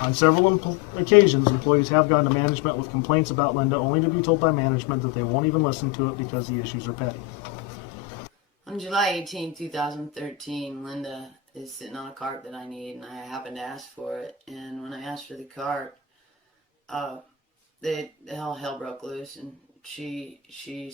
On several occasions, employees have gone to management with complaints about Linda, only to be told by management that they won't even listen to it because the issues are petty. On July 18, 2013, Linda is sitting on a cart that I need, and I happened to ask for it. And when I asked for the cart, all hell broke loose, and she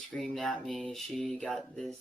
screamed at me. She got this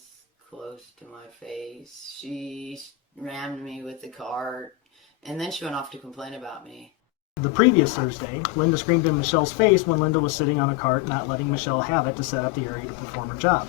close to my face. She rammed me with the cart, and then she went off to complain about me. The previous Thursday, Linda screamed in Michelle's face when Linda was sitting on a cart, not letting Michelle have it to set up the area to perform her job.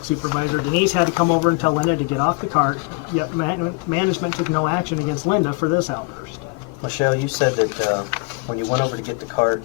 Supervisor Denise had to come over and tell Linda to get off the cart, yet management took no action against Linda for this outburst. Michelle, you said that when you went over to get the cart,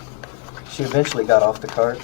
she eventually got off the cart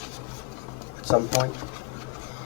at some point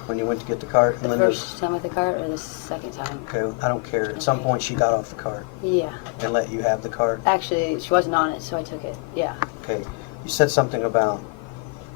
when you went to get the cart. The first time with the cart or the second time? Okay, I don't care. At some point she got off the cart. Yeah. And let you have the cart? Actually, she wasn't on it, so I took it. Yeah. Okay. You said something about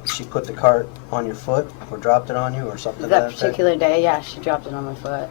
she put the cart on your foot or dropped it on you or something like that? That particular day, yeah, she dropped it on my foot.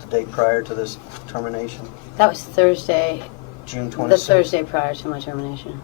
The day prior to this termination? That was Thursday. June 26th? The Thursday prior to my termination.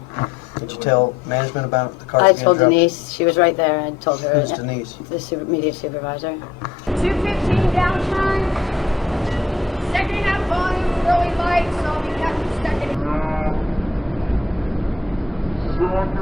Did you tell management about the cart? I told Denise. She was right there. I told her. Who's Denise? The media supervisor. 2:15 downtime. Second half volume really light, so I'll be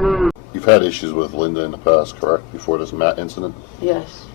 second. You've had issues with Linda in the past, correct? Before this mat incident? Yes.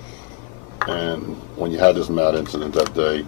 And when you had this mat incident that day,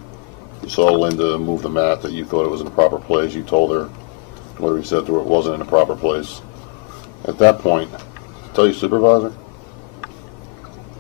you saw Linda move the mat that you thought it was in the proper place. You told her, whatever you said to her, it wasn't in the proper place. At that point, tell your supervisor?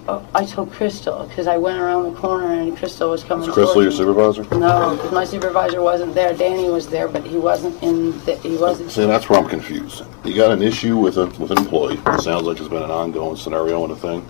Oh, I told Crystal because I went around the corner and Crystal was coming. Was Crystal your supervisor? No, because my supervisor wasn't there. Danny was there, but he wasn't in. He wasn't. See, that's where I'm confused. You got an issue with an employee. It sounds like it's been an ongoing scenario and a thing,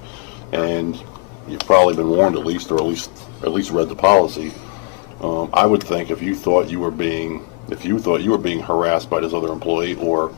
and you've probably been warned at least read the policy. I would think if you thought you were being harassed by this other employee or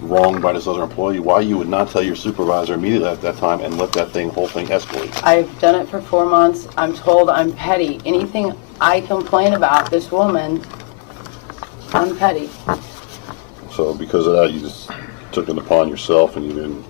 wronged by this other employee, why you would not tell your supervisor immediately at that time and let that whole thing escalate? I've done it for 4 months. I'm told I'm petty. Anything I complain about this woman, I'm petty. So because of that, you just took it upon yourself and you didn't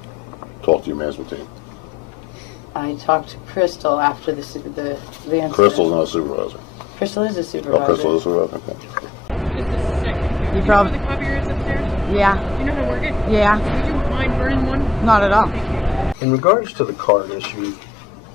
talk to your management team? I talked to Crystal after the incident. Crystal's not a supervisor. Crystal is a supervisor. Oh, Crystal is a supervisor, okay. Just a second. Do you know where the copier is upstairs? Yeah. You know how to work it? Yeah. Would you mind burning one? Not at all. In regards to the cart issue,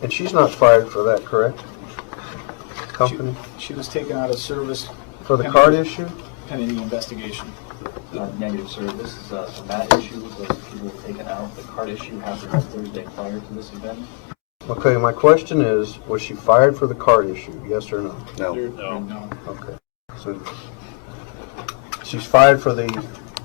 and she's not fired for that, correct? Company? She was taken out of service. For the cart issue? Pending the investigation. Negative, sir. This is the mat issue. Those people were taken out. The cart issue happened on Thursday prior to this event. Okay, my question is, was she fired for the cart issue, yes or no? No. No. Okay. So she's fired for the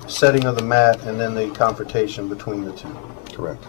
setting of the mat and then the confrontation between the two. Correct.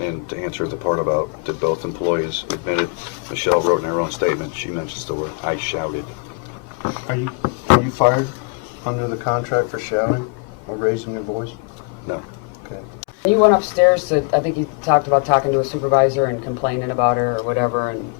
And to answer the part about did both employees admit it, Michelle wrote in her own statement, she mentions the word, I shouted. Are you fired under the contract for shouting or raising your voice? No. Okay. You went upstairs to, I think you talked about talking to a supervisor and complaining about her or whatever, and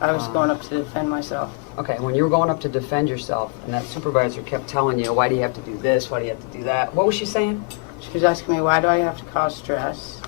I was going up to defend myself. okay, when you were going up to defend yourself and that supervisor kept telling you, why do you have to do this, why do you have to do that, what was she saying? She was asking me, why do I have to cause stress?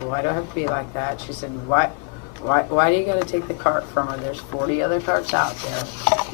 Why do I have to be like that? She said, why do you got to take the cart from her? There's 40 other carts out there.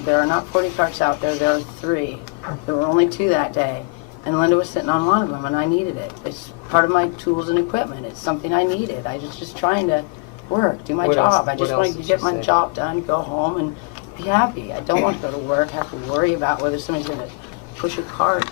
There are not 40 carts out there. There are 3. There were only 2 that day. And Linda was sitting on one of them, and I needed it. It's part of my tools and equipment. It's something I needed. I was just trying to work, do my job. I just wanted to get my job done, go home, and be happy. I don't want to go to work, have to worry about whether somebody's going to push a cart.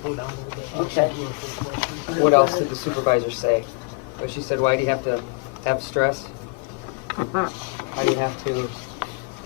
Slow down a little bit. Okay. What else did the supervisor say? Well, she said, why do you have to have stress? Why do you have to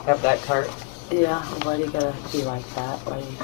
have that cart? Yeah, why do you gotta be like that? Why do you...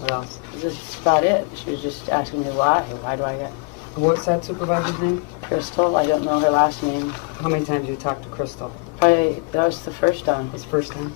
What else? That's about it. She was just asking me why. Why do I get... What's that supervisor's name? Crystal. I don't know her last name. How many times you talked to Crystal? Probably, that was the first time. It's the first time?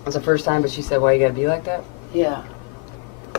It was the first time, but she said, why you gotta be like that? Yeah.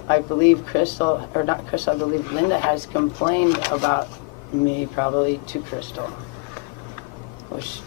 I believe Crystal, or not Crystal, I believe Linda has complained about me probably to Crystal. Which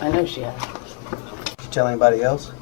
I know she has. tell anybody else?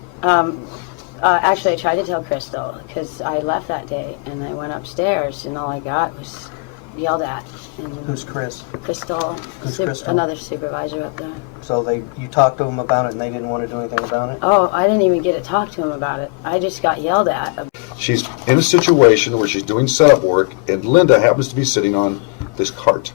Actually, I tried to tell Crystal because I left that day and I went upstairs and all I got was yelled at. And Who's Chris? Crystal, Who's Crystal? another supervisor up there. So you talked to them about it and they didn't want to do anything about it? Oh, I didn't even get to talk to him about it. I just got yelled at. She's in a situation where she's doing setup work, and Linda happens to be sitting on this cart.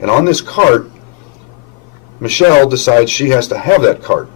And on this cart, Michelle decides she has to have that cart.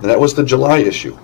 And that was the July issue.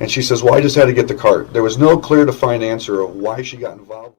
And she says, well, I just had to get the cart. There was no clear, defined answer of why she got involved.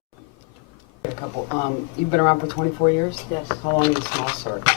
A couple. You've been around for 24 years? Yes. How long is the small sort?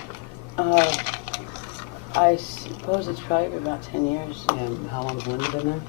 I suppose it's probably about 10 years. And how long's Linda been there?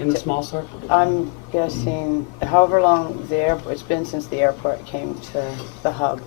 In the small sort? I'm guessing however long it's been since the airport came to the hub.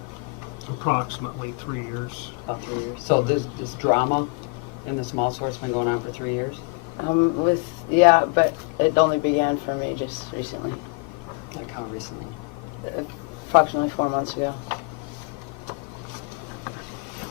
Approximately 3 years. About 3 years. So this drama in the small sort's been going on for 3 years? But it only began for me just recently. Like how recently? Approximately 4 months ago.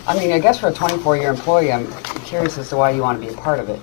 I mean, I guess for a 24-year employee, I'm curious as to why you want to be a part of it.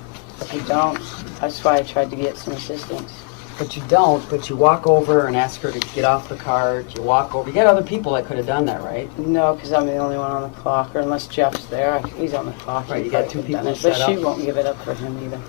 I don't. That's why I tried to get some assistance. But you don't, but you walk over and ask her to get off the cart. You walk over. You got other people that could have done that, right? No, because I'm the only one on the clock, or unless Jeff's there. He's on the clock. Right, you got two people But she won't give it up for him either.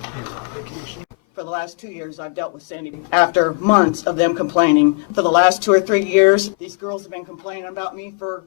For the last 2 years, I've dealt with Sandie. After months of them complaining, for the last 2 or 3 years, these girls have been complaining about me for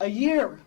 a year.